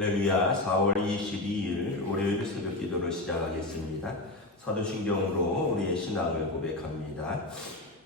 할렐루야. 4월 22일 월요일 새벽 기도를 시작하겠습니다. 사도신경으로 우리의 신앙을 고백합니다.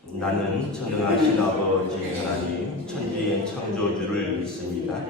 나는 전능하신 아버지 하나님 천지의 창조주를 믿습니다.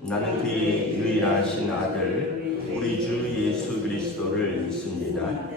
나는 그의 유일하신 아들 우리 주 예수 그리스도를 믿습니다.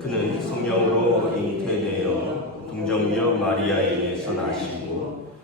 그는 성령으로 잉태되어 동정녀 마리아에게서 나시고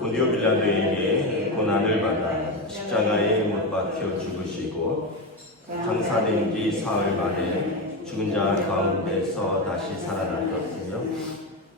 본디오 빌라도에게 고난을 받아 십자가에 못 박혀 죽으시고 장사된 지 사흘 만에 죽은 자 가운데서 다시 살아나셨으며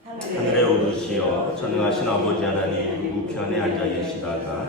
하늘에 오르시어 전능하신 아버지 하나님 우편에 앉아 계시다가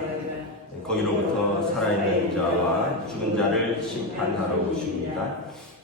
거기로부터 살아있는 자와 죽은 자를 심판하러 오십니다.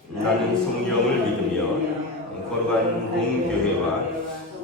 나는 성령을 믿으며 거룩한 공교회와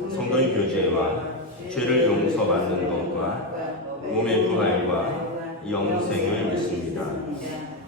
성도의 교제와 죄를 용서받는 것과 몸의 부활과 영생을 믿습니다.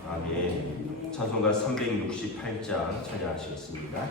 아멘. 찬송가 368장 찬양하시겠습니다.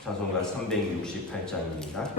찬송가 368장입니다.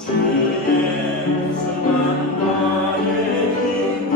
주의 수만 나의 힘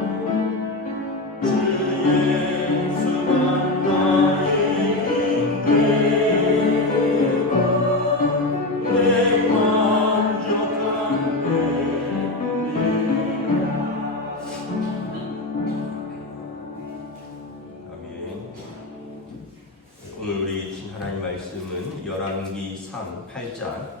오늘 우리 주신 하나님 말씀은 열왕기 3, 8장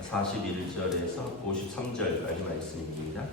41절에서 53절까지 말씀입니다.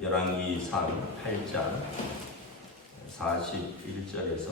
열왕기 3, 8장 41절에서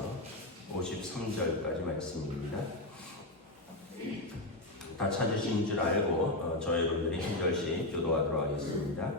53절까지 말씀입니다. 다 찾으신 줄 알고 저 여러분들이 한 절씩 교도하도록 하겠습니다.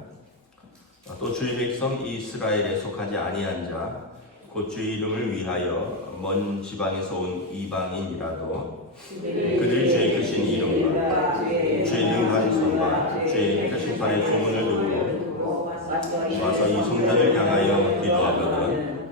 또 주의 백성 이스라엘에 속하지 아니한 자 곧 주의 이름을 위하여 먼 지방에서 온 이방인이라도 그들이 주의 크신 이름과 주의 능한 손과 주의 표심판의 소문을 듣고 와서 이 성전을 향하여 기도하거든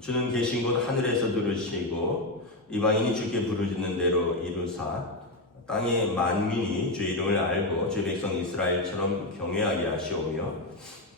주는 계신 곳 하늘에서 들으시고 이방인이 주께 부르짖는 대로 이루사 땅의 만민이 주의 이름을 알고 주의 백성 이스라엘처럼 경외하게 하시오며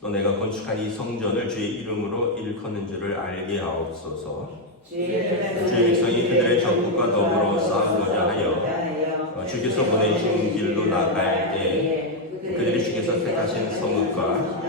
또 내가 건축한 이 성전을 주의 이름으로 일컫는 줄을 알게 하옵소서. 주의 백성이 그들의 적국과 더불어 싸우고자 하여 주께서 보내신 길로 나갈 때 그들이 주께서 택하신 성읍과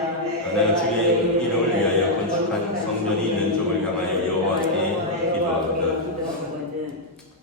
내가 주의 이름을 위하여 건축한 성전이 있는 쪽을 향하여 여호와께 기도하거든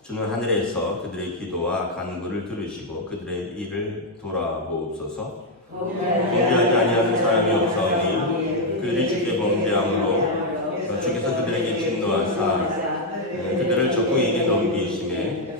주는 하늘에서 그들의 기도와 간구를 들으시고 그들의 일을 돌아보옵소서. 범죄하지 아니하는 사람이 없사오니 그들이 주께 범죄함으로 주께서 그들에게 진노하사 그들을 적국에게 넘기심에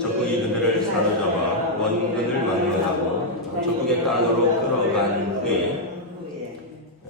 적국이 그들을 사로잡아 원근을 막론하고 적국의 땅으로 끌어간 후에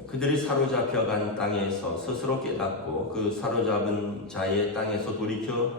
그들이 사로잡혀간 땅에서 스스로 깨닫고 그 사로잡은 자의 땅에서 돌이켜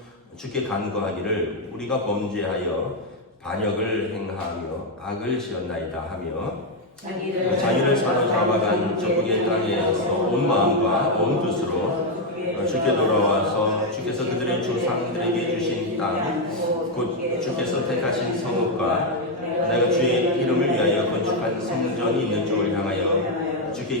주께 간구하기를 우리가 범죄하여 반역을 행하며 악을 지었나이다 하며 자기를 사로잡아간 적국의 땅에서 온 마음과 온 뜻으로 주께 돌아와서 주께서 그들의 조상들에게 주신 땅 곧 주께서 택하신 성읍과 내가 주의 이름을 위하여 건축한 성전이 있는 쪽을 향하여 주께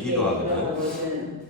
기도하거든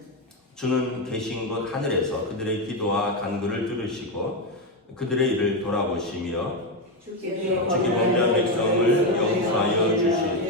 주는 계신 곳 하늘에서 그들의 기도와 간구를 들으시고 그들의 일을 돌아보시며 주께 범죄한 백성을 용서하여 주시고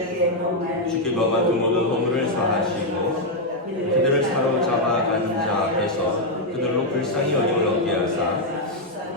주께 범한 그 모든 허물을 사하시고 그들을 사로잡아간 자 앞에서 그들로 불쌍히 여김을 얻게 하사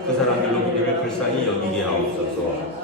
그 사람들로 그들을 불쌍히 여기게 하옵소서.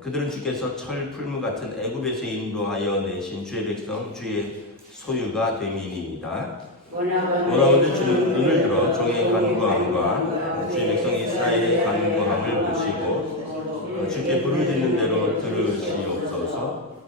그들은 주께서 철 풀무 같은 애굽에서 인도하여 내신 주의 백성 주의 소유가 됨이니이다. 원하건대 주는 눈을 들어 종의 간구함과 주의 백성 이스라엘의 간구함을 보시고 주께 부르짖는 대로 들으시옵소서.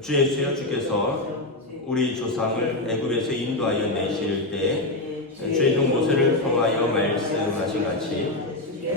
주 예수여 주께서 우리 조상을 애굽에서 인도하여 내실 때 주의 종 모세를 통하여 말씀하신 같이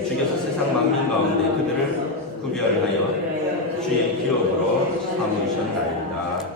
주께서 세상 만민 가운데 그들을 구별하여 주의 기업으로 삼으셨나이다.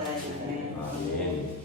아멘.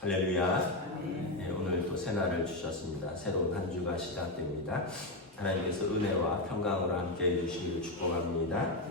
할렐루야. 네, 오늘 또 새날을 주셨습니다. 새로운 한 주가 시작됩니다. 하나님께서 은혜와 평강으로 함께 해주시기를 축복합니다.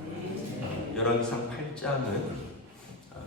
열왕기상 8장은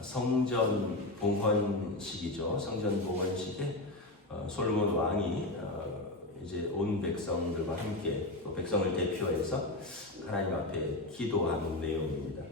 성전 봉헌식이죠. 성전 봉헌식에 솔로몬 왕이 이제 온 백성들과 함께 또 백성을 대표해서 하나님 앞에 기도하는 내용입니다.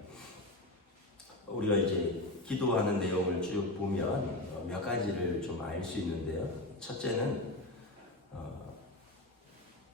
우리가 이제 기도하는 내용을 쭉 보면 몇 가지를 좀 알 수 있는데요. 첫째는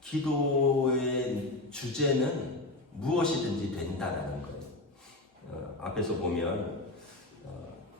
기도의 주제는 무엇이든지 된다라는 거예요. 앞에서 보면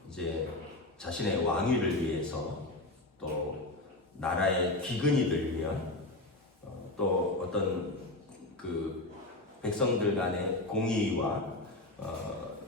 이제 자신의 왕위를 위해서 또 나라의 기근이 들면 또 어떤 그 백성들 간의 공의와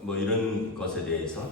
뭐 이런 것에 대해서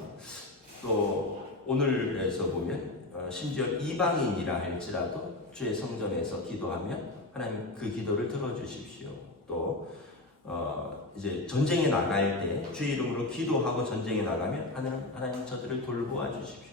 또 오늘에서 보면 심지어 이방인이라 할지라도 주의 성전에서 기도하면 하나님 그 기도를 들어주십시오. 또 이제 전쟁에 나갈 때 주의 이름으로 기도하고 전쟁에 나가면 하나님 저들을 돌보아 주십시오.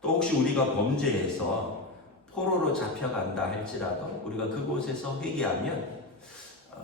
또 혹시 우리가 범죄해서 포로로 잡혀간다 할지라도 우리가 그곳에서 회개하면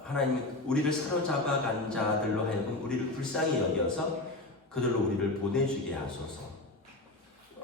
하나님 우리를 사로잡아간 자들로 하여금 우리를 불쌍히 여겨서 그들로 우리를 보내주게 하소서.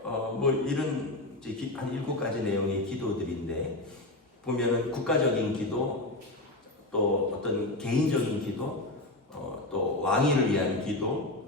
뭐 이런 이제 한 7가지 내용의 기도들인데 보면은 국가적인 기도, 또 어떤 개인적인 기도, 또 왕위를 위한 기도,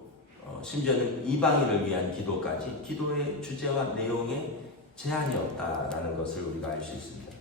심지어는 이방인을 위한 기도까지 기도의 주제와 내용에 제한이 없다라는 것을 우리가 알 수 있습니다.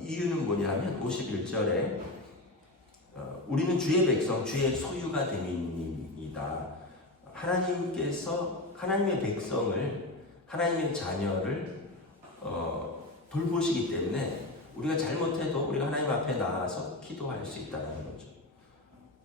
이유는 뭐냐면 51절에 우리는 주의 백성, 주의 소유가 됨이니이다. 하나님께서 하나님의 백성을, 하나님의 자녀를 돌보시기 때문에 우리가 잘못해도 우리가 하나님 앞에 나와서 기도할 수 있다는 거죠.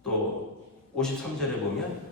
또 53절에 보면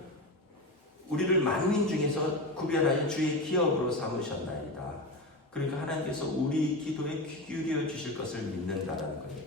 우리를 만민 중에서 구별하여 주의 기업으로 삼으셨나이다. 그러니까 하나님께서 우리 기도에 귀 기울여 주실 것을 믿는다는 거예요.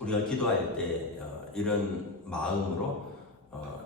우리가 기도할 때 이런 마음으로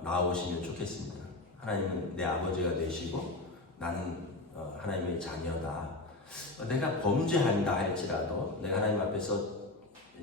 나오시면 좋겠습니다. 하나님은 내 아버지가 되시고 나는 하나님의 자녀다. 내가 범죄한다 할지라도 내가 하나님 앞에서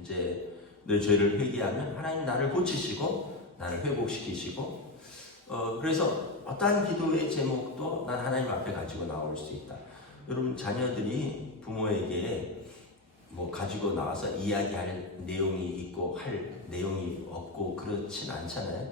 이제 내 죄를 회개하면 하나님 나를 고치시고 나를 회복시키시고 그래서 어떠한 기도의 제목도 난 하나님 앞에 가지고 나올 수 있다. 여러분 자녀들이 부모에게 뭐 가지고 나와서 이야기할 내용이 있고 할 내용이 없고 그렇진 않잖아요.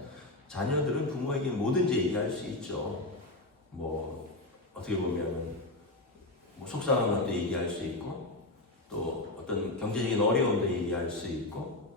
자녀들은 부모에게 뭐든지 얘기할 수 있죠. 뭐 어떻게 보면 뭐 속상한 것도 얘기할 수 있고 또 어떤 경제적인 어려움도 얘기할 수 있고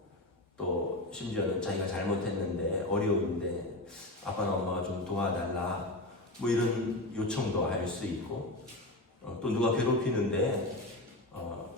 또 심지어는 자기가 잘못했는데 어려운데 아빠나 엄마가 좀 도와달라 뭐 이런 요청도 할 수 있고 또 누가 괴롭히는데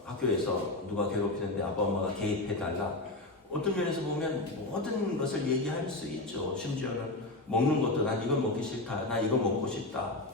학교에서 누가 괴롭히는데 아빠 엄마가 개입해달라 어떤 면에서 보면 모든 것을 얘기할 수 있죠. 심지어는 먹는 것도 난 이건 먹기 싫다, 나 이거 먹고 싶다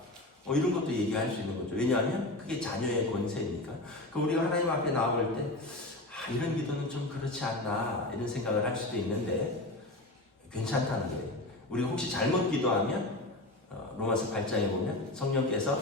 이런 것도 얘기할 수 있는 거죠. 왜냐하면 그게 자녀의 권세니까. 우리가 하나님 앞에 나올 때 이런 기도는 좀 그렇지 않나 이런 생각을 할 수도 있는데 괜찮다는 거예요. 우리가 혹시 잘못 기도하면 로마서 8장에 보면 성령께서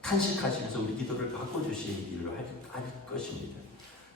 탄식하시면서 우리 기도를 바꿔주시기를 할 것입니다.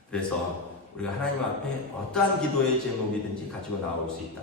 그래서 우리가 하나님 앞에 어떠한 기도의 제목이든지 가지고 나올 수 있다.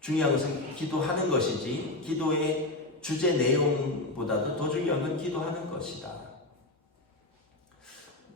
중요한 것은 기도하는 것이지 기도의 주제 내용보다도 더 중요한 건 기도하는 것이다.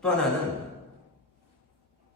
또 하나는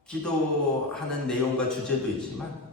기도하는 내용과 주제도 있지만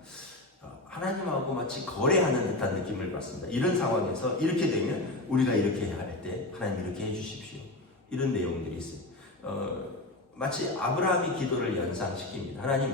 하나님하고 마치 거래하는 듯한 느낌을 받습니다. 이런 상황에서 이렇게 되면 우리가 이렇게 할 때 하나님 이렇게 해주십시오. 이런 내용들이 있어요. 마치 아브라함이 기도를 연상시킵니다. 하나님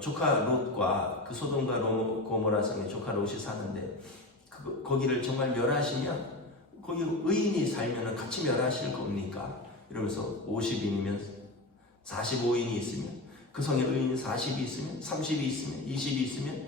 조카 롯과 그 소돔과 고모라 성의 조카 롯이 사는데 거기를 정말 멸하시면 거기 의인이 살면 같이 멸하실 겁니까? 이러면서 50인이면 45인이 있으면 그 성에 의인이 40이 있으면 30이 있으면 20이 있으면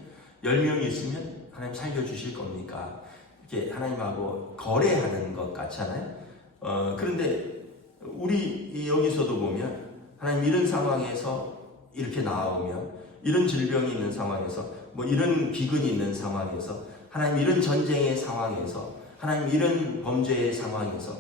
10명이 있으면 하나님 살려주실 겁니까? 이렇게 하나님하고 거래하는 것 같잖아요. 그런데 우리 여기서도 보면 하나님 이런 상황에서 이렇게 나오면 이런 질병이 있는 상황에서 뭐 이런 기근이 있는 상황에서 하나님 이런 전쟁의 상황에서 하나님 이런 범죄의 상황에서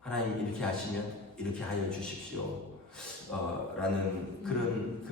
하나님 이렇게 하시면 이렇게 하여 주십시오 라는 그런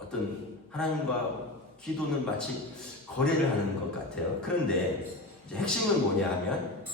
어떤 하나님과 기도는 마치 거래를 하는 것 같아요. 그런데 이제 핵심은 뭐냐 하면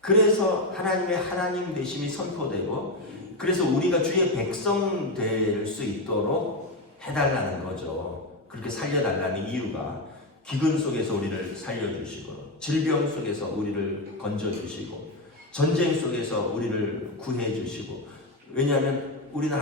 그래서 하나님의 하나님 되심이 선포되고 그래서 우리가 주의 백성 될 수 있도록 해달라는 거죠. 그렇게 살려달라는 이유가 기근 속에서 우리를 살려주시고 질병 속에서 우리를 건져주시고 전쟁 속에서 우리를 구해주시고 왜냐하면 우리는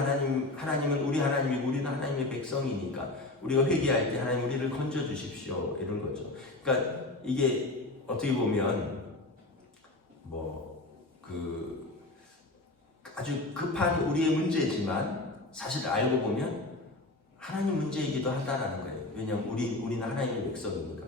하나님은 우리 하나님이고 우리는 하나님의 백성이니까 우리가 회개할 때 하나님 우리를 건져주십시오 이런 거죠. 그러니까 이게 어떻게 보면 아주 급한 우리의 문제지만 사실 알고 보면 하나님 문제이기도 하다라는 거예요. 왜냐하면 우리는 하나님의 백성이니까.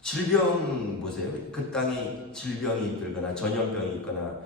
질병 보세요. 그 땅에 질병이 들거나 전염병이 있거나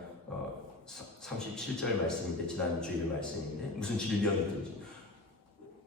37절 말씀인데 지난 주일 말씀인데 무슨 질병이 들지.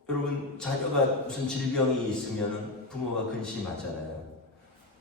여러분 자녀가 무슨 질병이 있으면 부모가 근심하잖아요.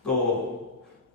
또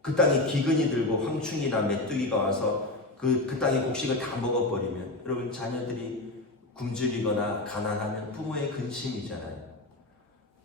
그 땅에 기근이 들고 황충이나 메뚜기가 와서 그 땅의 곡식을 다 먹어버리면 여러분 자녀들이 굶주리거나 가난하면 부모의 근심이잖아요.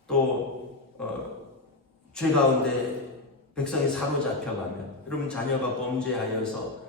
또 죄 가운데 백성이 사로잡혀가면 여러분 자녀가 범죄하여서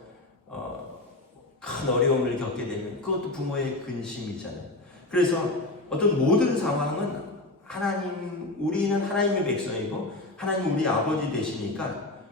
큰 어려움을 겪게 되면 그것도 부모의 근심이잖아요. 그래서 어떤 모든 상황은 우리는 하나님의 백성이고 하나님 우리 아버지 되시니까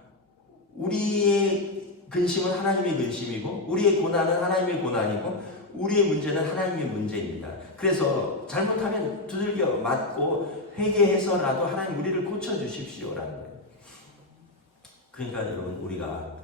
우리의 근심은 하나님의 근심이고 우리의 고난은 하나님의 고난이고 우리의 문제는 하나님의 문제입니다. 그래서 잘못하면 두들겨 맞고 회개해서라도 하나님 우리를 고쳐주십시오라는 거예요. 그러니까 여러분 우리가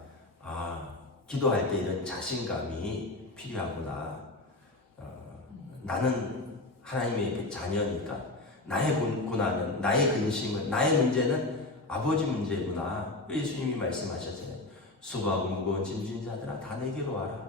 기도할 때 이런 자신감이 필요하구나. 나는 하나님의 자녀니까 나의 고난은, 나의 근심은, 나의 문제는 아버지 문제구나. 예수님이 말씀하셨잖아요. 수고하고 무거운 짐 진 자들아 다 내게로 와라.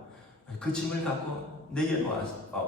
그 짐을 갖고 내게로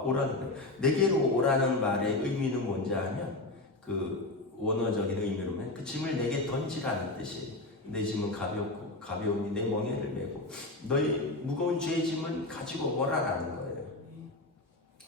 오라는 거예요. 내게로 오라는 말의 의미는 뭔지 하면 그 원어적인 의미로는 그 짐을 내게 던지라는 뜻이에요. 내 짐은 가볍고 가벼우니 내 멍에를 메고 너희 무거운 죄의 짐은 가지고 오라라는 거예요.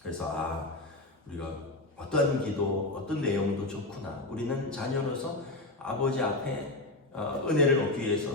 그래서 우리가 어떤 기도, 어떤 내용도 좋구나. 우리는 자녀로서 아버지 앞에 은혜를 얻기 위해서,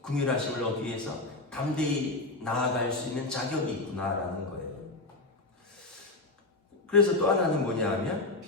긍휼하심을 얻기 위해서 담대히 나아갈 수 있는 자격이 있구나라는 거예요. 그래서 또 하나는 뭐냐 하면,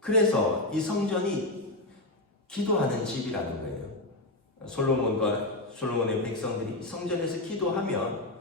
그래서 이 성전이 기도하는 집이라는 거예요. 솔로몬의 백성들이 성전에서 기도하면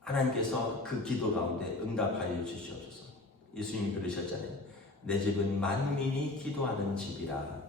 하나님께서 그 기도 가운데 응답하여 주시옵소서. 예수님이 그러셨잖아요. 내 집은 만민이 기도하는 집이라.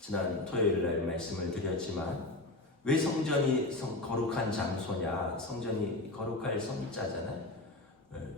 지난 토요일 날 말씀을 드렸지만 왜 성전이 거룩한 장소냐? 성전이 거룩할 성자잖아요.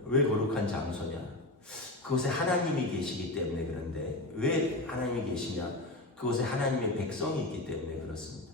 왜 거룩한 장소냐? 그곳에 하나님이 계시기 때문에. 그런데 왜 하나님이 계시냐? 그곳에 하나님의 백성이 있기 때문에 그렇습니다.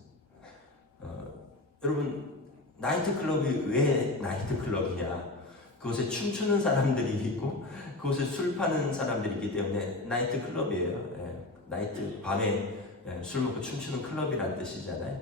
여러분, 나이트클럽이 왜 나이트클럽이냐? 그곳에 춤추는 사람들이 있고 그곳에 술 파는 사람들이 있기 때문에 나이트클럽이에요. 밤에 술 먹고 춤추는 클럽이란 뜻이잖아요.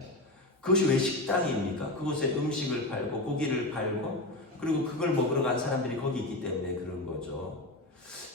그것이 왜 식당입니까? 그곳에 음식을 팔고 고기를 팔고 그리고 그걸 먹으러 간 사람들이 거기 있기 때문에 그런 거죠.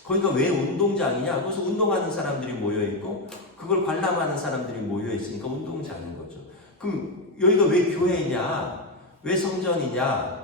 거기가 왜 운동장이냐? 거기서 운동하는 사람들이 모여있고 그걸 관람하는 사람들이 모여있으니까 운동장인 거죠. 그럼 여기가 왜 교회냐? 왜 성전이냐?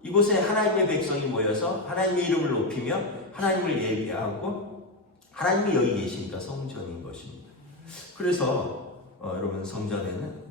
이곳에 하나님의 백성이 모여서 하나님의 이름을 높이며 하나님을 예배하고 하나님이 여기 계시니까 성전인 것입니다. 그래서 여러분, 성전에는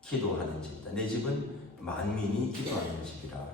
기도하는 집이다. 내 집은 만민이 기도하는 집이라.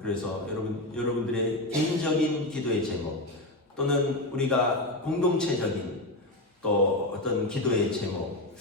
그래서 여러분들의 개인적인 기도의 제목 또는 우리가 공동체적인 또 어떤 기도의 제목,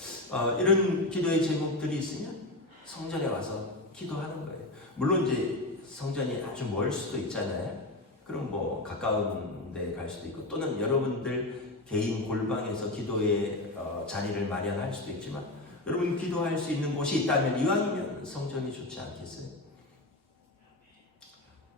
이런 기도의 제목들이 있으면 성전에 와서 기도하는 거예요. 물론 이제 성전이 아주 멀 수도 있잖아요. 그럼 뭐 가까운 데 갈 수도 있고 또는 여러분들 개인 골방에서 기도의 자리를 마련할 수도 있지만 여러분 기도할 수 있는 곳이 있다면 이왕이면 성전이 좋지 않겠어요?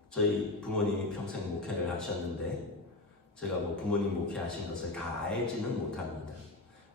저희 부모님이 평생 목회를 하셨는데 제가 뭐 부모님 목회하신 것을 다 알지는 못합니다.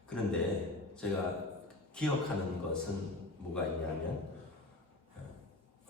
그런데 제가 기억하는 것은 뭐가 있냐면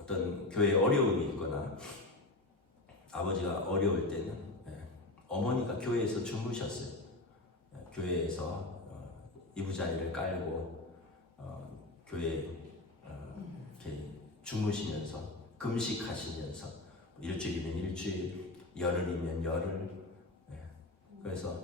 어떤 교회에 어려움이 있거나 아버지가 어려울 때는 어머니가 교회에서 주무셨어요. 교회에서 이부자리를 깔고 교회에 이렇게 주무시면서 금식하시면서 일주일이면 일주일, 열흘이면 열흘. 그래서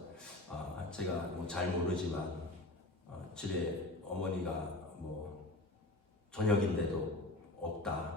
제가 뭐 잘 모르지만 집에 어머니가 뭐 저녁인데도 없다.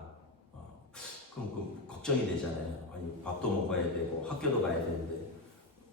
그럼 그 걱정이 되잖아요. 아니, 밥도 먹어야 되고 학교도 가야 되는데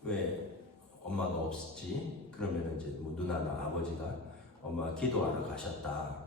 왜 엄마가 없지? 그러면 이제 뭐 누나나 아버지가 엄마 기도하러 가셨다.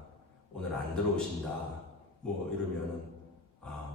오늘 안 들어오신다. 뭐 이러면은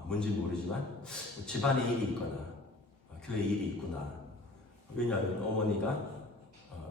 뭔지 모르지만 집안에 일이 있거나 교회 일이 있구나. 왜냐하면 어머니가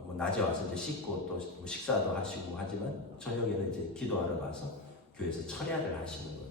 뭐 낮에 와서 이제 씻고 또 뭐 식사도 하시고 하지만 저녁에는 이제 기도하러 가서 교회에서 철야를 하시는 거예요.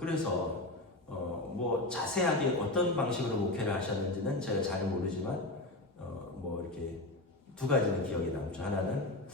그래서 뭐 자세하게 어떤 방식으로 목회를 하셨는지는 제가 잘 모르지만 뭐 이렇게 두 가지는 기억이 남죠. 하나는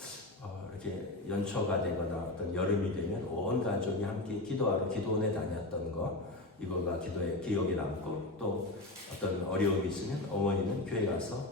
이렇게 연초가 되거나 어떤 여름이 되면 온 가족이 함께 기도하러 기도원에 다녔던 거, 이거가 기억에 남고, 또 어떤 어려움이 있으면 어머니는 교회 가서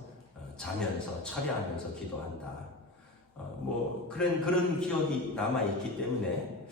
자면서 철야하면서 기도한다. 뭐 그런 기억이 남아 있기 때문에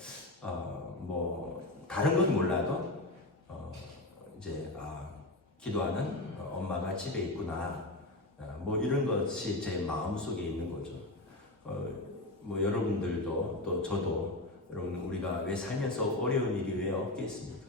뭐 다른 건 몰라도 이제 기도하는 엄마가 집에 있구나. 뭐 이런 것이 제 마음 속에 있는 거죠. 뭐 여러분들도 또 저도 여러분 우리가 왜 살면서 어려운 일이 왜 없겠습니까?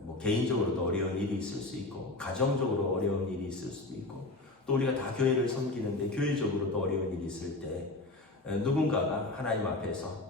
뭐 개인적으로도 어려운 일이 있을 수 있고 가정적으로 어려운 일이 있을 수도 있고 또 우리가 다 교회를 섬기는데 교회적으로도 어려운 일이 있을 때 누군가가 하나님 앞에서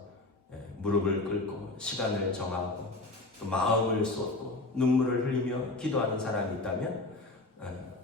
무릎을 꿇고 시간을 정하고 또 마음을 쏟고 눈물을 흘리며 기도하는 사람이 있다면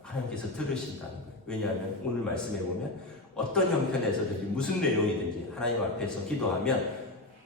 하나님께서 들으신다는 거예요. 왜냐하면 오늘 말씀에 보면 어떤 형편에서든지 무슨 내용이든지 하나님 앞에서 기도하면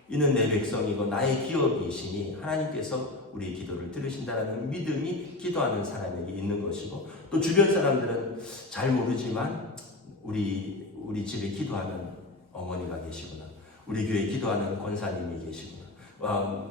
이는 내 백성이고 나의 기업이시니 하나님께서 우리의 기도를 들으신다는 믿음이 기도하는 사람에게 있는 것이고 또 주변 사람들은 잘 모르지만 우리 집에 기도하는 어머니가 계시구나. 우리 교회에 기도하는 권사님이 계시구나.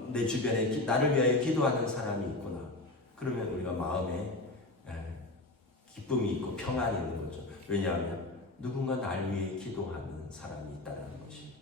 내 주변에 나를 위하여 기도하는 사람이 있구나. 그러면 우리가 마음에 기쁨이 있고 평안이 있는 거죠. 왜냐하면 누군가 날 위해 기도하는 사람이 있다는 것이.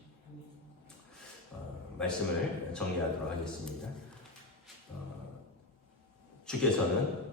말씀을 정리하도록 하겠습니다. 주께서는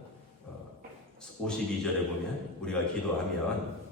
52절에 보면 우리가 기도하면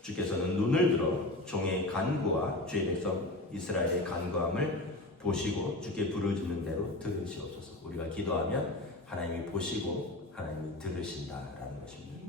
주께서는 눈을 들어 종의 간구와 주의 백성 이스라엘의 간구함을 보시고 주께 부르짖는 대로 들으시옵소서. 우리가 기도하면 하나님이 보시고 하나님이 들으신다라는 것입니다.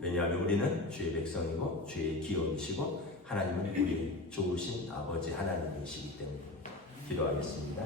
왜냐하면 우리는 주의 백성이고 주의 기업이시고 하나님은 우리 좋으신 아버지 하나님이시기 때문에 기도하겠습니다.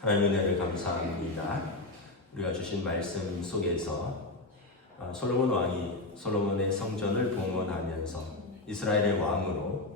하나님 은혜를 감사합니다. 우리가 주신 말씀 속에서 솔로몬 왕이 솔로몬의 성전을 봉헌하면서 이스라엘의 왕으로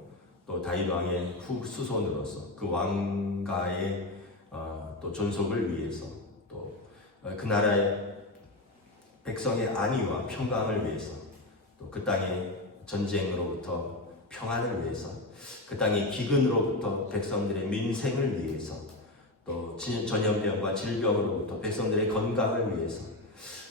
또 다윗 왕의 후수손으로서 그 왕가의 또 존속을 위해서 또 그 나라의 백성의 안위와 평강을 위해서 또 그 땅의 전쟁으로부터 평안을 위해서 그 땅의 기근으로부터 백성들의 민생을 위해서 또 전염병과 질병으로부터 백성들의 건강을 위해서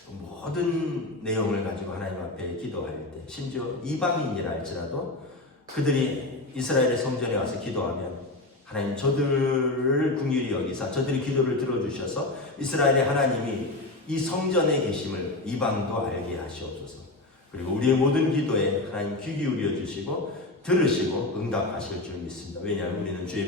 모든 내용을 가지고 하나님 앞에 기도할 때 심지어 이방인이라 할지라도 그들이 이스라엘의 성전에 와서 기도하면 하나님 저들을 긍휼히 여기사 저들의 기도를 들어주셔서 이스라엘의 하나님이 이 성전에 계심을 이방도 알게 하시옵소서. 그리고 우리의 모든 기도에 하나님 귀 기울여 주시고 들으시고 응답하실 줄 믿습니다. 왜냐하면 우리는 주의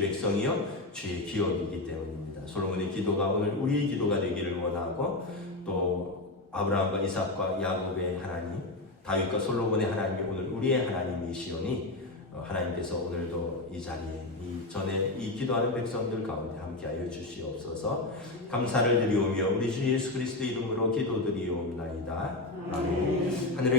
백성이요 주의 기업이기 때문입니다. 솔로몬의 기도가 오늘 우리의 기도가 되기를 원하고 또 아브라함과 이삭과 야곱의 하나님 다윗과 솔로몬의 하나님이 오늘 우리의 하나님이시오니 하나님께서 오늘도 이 자리에 전에 이 기도하는 백성들 가운데 함께하여 주시옵소서. 감사를 드리오며 우리 주 예수 그리스도 이름으로 기도드리옵나이다. 아멘. 하늘에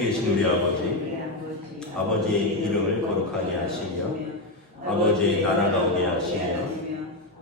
계신 우리 아버지의 이름을 거룩하게 하시며 아버지의 나라가 오게 하시며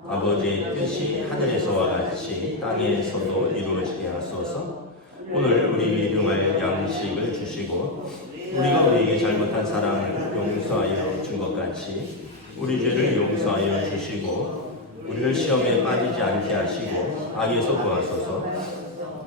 아버지의 뜻이 하늘에서와 같이 땅에서도 이루어지게 하소서. 오늘 우리 일용할 양식을 주시고 우리가 우리에게 잘못한 사랑을 용서하여 준 것 같이 우리 죄를 용서하여 주시고 우리를 시험에 빠지지 않게 하시고 악에서 구하소서.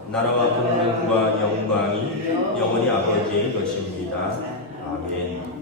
나라와 권능과 영광이 영원히 아버지의 것입니다. 아멘.